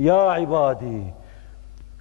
Ya ibadi,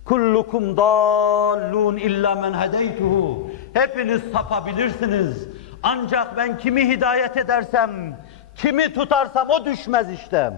kullukum dallun illa men hedeytuhu. Hepiniz sapabilirsiniz. Ancak ben kimi hidayet edersem, kimi tutarsam o düşmez işte.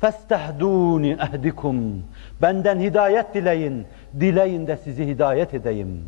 Festehdûni ehdikum. Benden hidayet dileyin. Dileyin de sizi hidayet edeyim.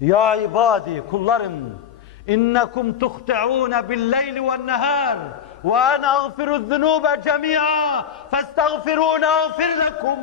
Ya ibadi, kullarım. İnnekum tuhti'ûne billeyli ve'n-nehâr. Ve ene agfiru'z-zunûbe cemî'a. Festagfirûne agfir lekum.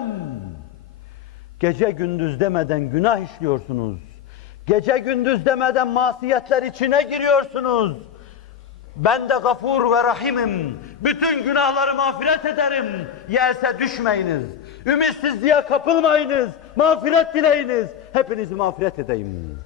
Gece gündüz demeden günah işliyorsunuz. Gece gündüz demeden masiyetler içine giriyorsunuz. Ben de gafur ve rahimim. Bütün günahları mağfiret ederim. Yelse düşmeyiniz. Ümitsizliğe kapılmayınız. Mağfiret dileyiniz. Hepinizi mağfiret edeyim.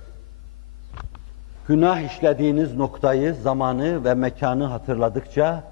Günah işlediğiniz noktayı, zamanı ve mekanı hatırladıkça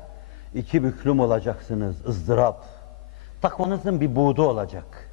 iki büklüm olacaksınız. ızdırap. Takvanızın bir buğdu olacak.